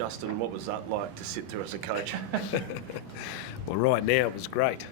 Justin, what was that like to sit through as a coach? Well, right now it was great.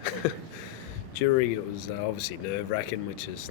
During it was obviously nerve-wracking, which is,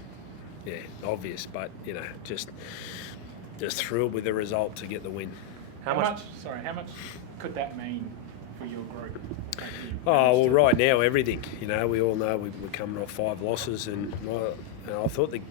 obvious, but, just thrilled with the result to get the win. How much could that mean for your group? Oh, well, right now, everything. We all know we're coming off 5 losses, and I thought the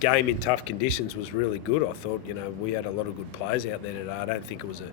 game in tough conditions was really good. I thought, we had a lot of good players out there today. I don't think it was a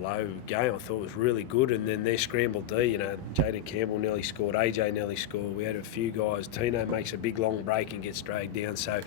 low game. I thought it was really good. And then their scrambled D, Jaden Campbell nearly scored, AJ nearly scored. We had a few guys. Tino makes a big long break and gets dragged down. So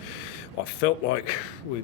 I felt like we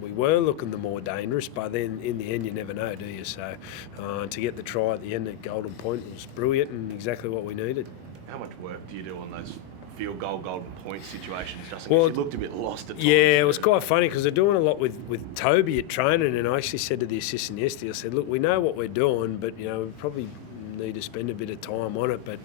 were looking the more dangerous, but then in the end you never know, do you? So to get the try at the end at Golden Point was brilliant and exactly what we needed. How much work do you do on those field goal, golden point situations, Justin? Well, you looked a bit lost at times. Yeah, it was quite funny because they're doing a lot with Toby at training, and I actually said to the assistant yesterday, I said, look, we know what we're doing, but we probably need to spend a bit of time on it, but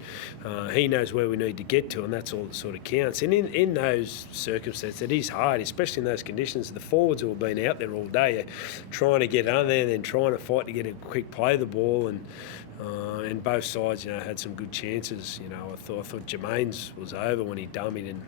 he knows where we need to get to, and that's all that sort of counts. And in those circumstances, it is hard, especially in those conditions. The forwards who have been out there all day are trying to get under there and then trying to fight to get a quick play of the ball, and both sides, had some good chances. I thought Jermaine's was over when he dummied, and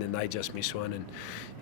then they just missed one. And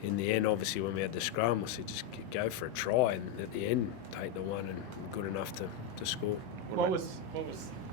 in the end, obviously, when we had the scrum, I said just go for a try, and at the end, take the one, and good enough to score. What was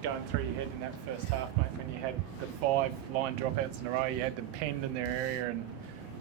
going through your head in that first half, mate, when you had the 5 line dropouts in a row, you had them penned in their area, and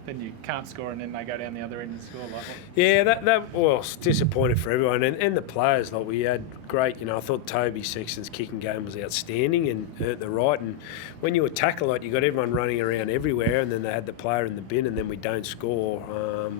then you can't score, and then they go down the other end and score like that? Yeah, that was disappointed for everyone, and the players. Like, we had great, I thought Toby Sexton's kicking game was outstanding and earned the right, and when you attack a lot, you got everyone running around everywhere, and then they had the player in the bin, and then we don't score,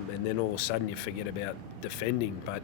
and then all of a sudden you forget about defending, but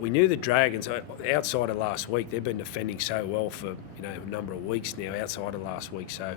we knew the Dragons, outside of last week, they've been defending so well for a number of weeks now, outside of last week, so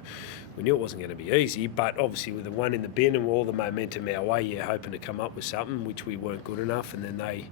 we knew it wasn't going to be easy, but obviously with the one in the bin and all the momentum our way, you're hoping to come up with something, which we weren't good enough, and then they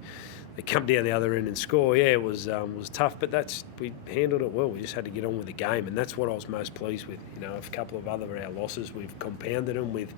come down the other end and score. Yeah, it was tough, but we handled it well. We just had to get on with the game, and that's what I was most pleased with. A couple of other of our losses, we've compounded them with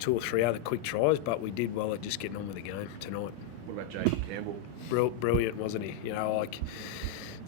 2 or 3 other quick tries, but we did well at just getting on with the game tonight. What about Jaden Campbell? Brilliant, wasn't he?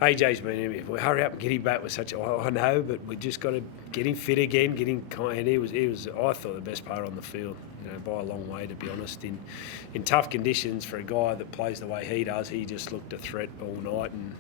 AJ's been in. We hurry up and get him back with such. I know, but we just got to get him fit again. And he was. I thought the best player on the field. By a long way, to be honest. In tough conditions, for a guy that plays the way he does, he just looked a threat all night, and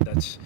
that's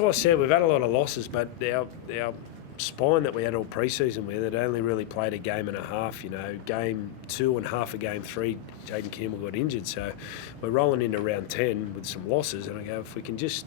what I said. We've had a lot of losses, but our spine that we had all pre-season with, it only really played a game and a half. Game 2 and half of game 3, Jaden Campbell got injured, so we're rolling into round 10 with some losses, and I go, if we can just,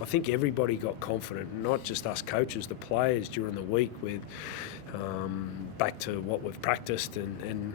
I think everybody got confident, not just us coaches, the players during the week, with back to what we've practiced, and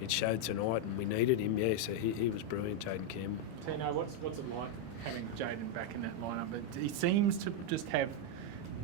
it showed tonight, and we needed him. Yeah, so he was brilliant, Jaden Campbell. Tino, what's it like having Jaden back in that lineup? He seems to just have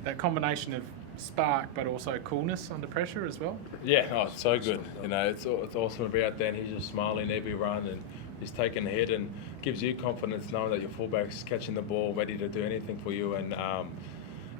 that combination of spark but also coolness under pressure as well. Yeah, it's so good. It's awesome to be out there, and he's just smiling every run, and he's taking the hit, and gives you confidence knowing that your fullback's catching the ball, ready to do anything for you. And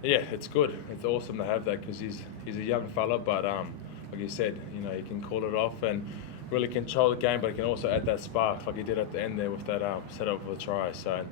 it's good. It's awesome to have that, because he's a young fella, but like you said, he can call it off and really control the game, but he can also add that spark like he did at the end there with that setup for the try. So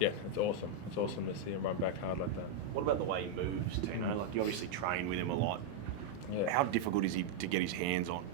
it's awesome. It's awesome to see him run back hard like that. What about the way he moves, Tino? Like, you obviously train with him a lot. Yeah. How difficult is he to get your hands on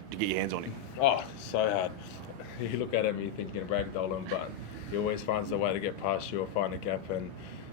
him? Oh, so hard. You look at him, you think you're going to ragdoll him, but he always finds a way to get past you or find a gap, and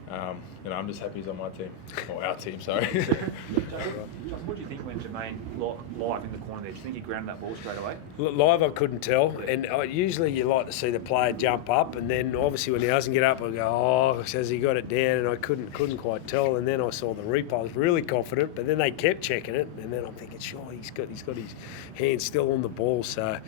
I'm just happy he's on my team, or our team, sorry. What do you think when Jermaine live in the corner there? Do you think he grounded that ball straight away? Live, I couldn't tell, and usually you like to see the player jump up, and then obviously when he doesn't get up, I go, oh, has he got it down? And I couldn't quite tell, and then I saw the replay. I was really confident, but then they kept checking it, and then I'm thinking, sure, he's got his hand still on the ball, so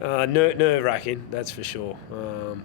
nerve-wracking, that's for sure.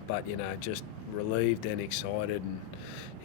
But just relieved and excited, and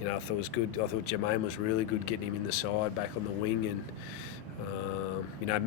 I thought it was good. I thought Jermaine was really good getting him in the side, back on the wing, and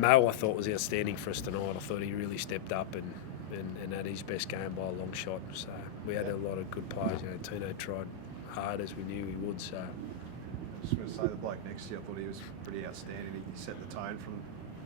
Mo I thought was outstanding for us tonight. I thought he really stepped up and had his best game by a long shot. So we had a lot of good players. Tino tried hard as we knew he would. So I was just going to say, the bloke next to you, I thought he was pretty outstanding. He set the tone from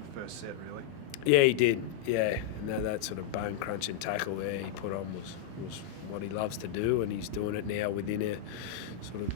the first set, really. Yeah, he did. Yeah, and that sort of bone crunching tackle there he put on was what he loves to do, and he's doing it now within a sort of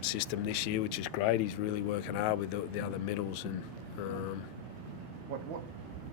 system this year, which is great. He's really working hard with the other middles, and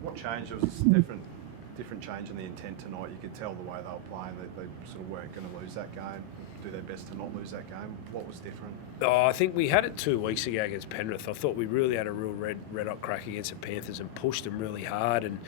What changed? It was different change in the intent tonight. You could tell the way they were playing that they sort of weren't going to lose that game, do their best to not lose that game. What was different? Oh, I think we had it 2 weeks ago against Penrith. I thought we really had a real red hot crack against the Panthers and pushed them really hard. And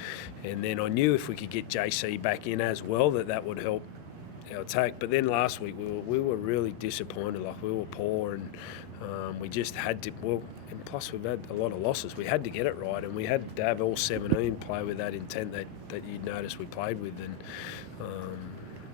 then I knew if we could get JC back in as well, that would help our attack. But then last week we were really disappointed. Like, we were poor, and we just had to. Well, and plus we've had a lot of losses. We had to get it right, and we had to have all 17 play with that intent that you noticed we played with. And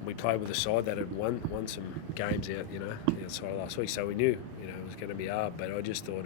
we played with a side that had won some games outside of last week, so we knew it was going to be hard. But I just thought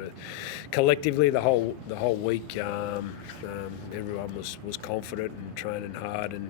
collectively the whole week everyone was confident and training hard, and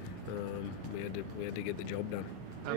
we had to get the job done.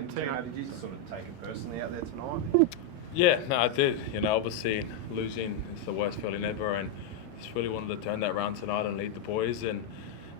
Tino, did you sort of take it personally out there tonight? Yeah, no, I did. Obviously losing is the worst feeling ever, and just really wanted to turn that around tonight and lead the boys. And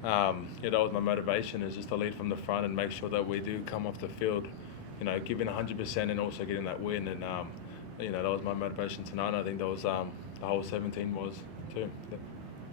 that was my motivation, is just to lead from the front and make sure that we do come off the field, giving 100% and also getting that win. And that was my motivation tonight. And I think that was the whole 17 was too. Yeah.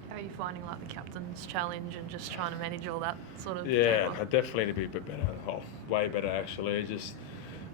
How are you finding the captain's challenge and just trying to manage all that sort of? Yeah, I definitely need to be a bit better. Oh, way better actually. I just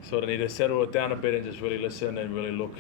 sort of need to settle it down a bit and just really listen and really look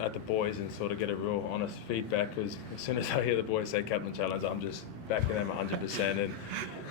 at the boys and sort of get a real honest feedback, because as soon as I hear the boys say captain challenge, I'm just backing them 100%, and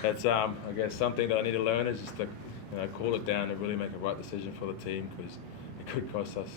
that's I guess something that I need to learn, is just to cool it down and really make a right decision for the team, because it could cost us.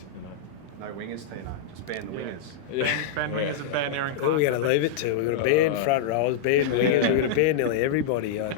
No wingers, Tino. Just ban the wingers. Yeah. Ban wingers and ban Aaron Who Clark. are we going to leave it to? We're going to ban front rows, ban wingers. We're going to ban nearly everybody. I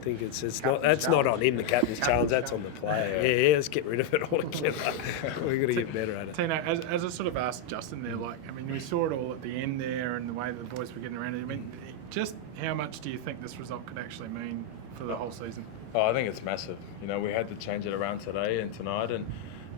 think it's not. That's not on him. The captain's challenge. That's on the player. Yeah, let's get rid of it altogether. We're going to get better at it. Tino, as I sort of asked Justin there, we saw it all at the end there, and the way that the boys were getting around it. Just how much do you think this result could actually mean for the whole season? Oh, I think it's massive. We had to change it around today and tonight, and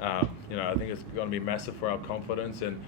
I think it's going to be massive for our confidence and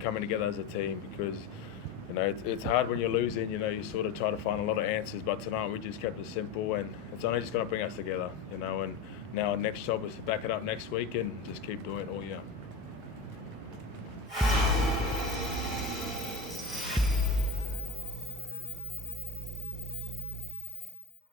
coming together as a team, because it's hard when you're losing. You sort of try to find a lot of answers, but tonight we just kept it simple, and it's only just going to bring us together. And now our next job is to back it up next week and just keep doing it all year.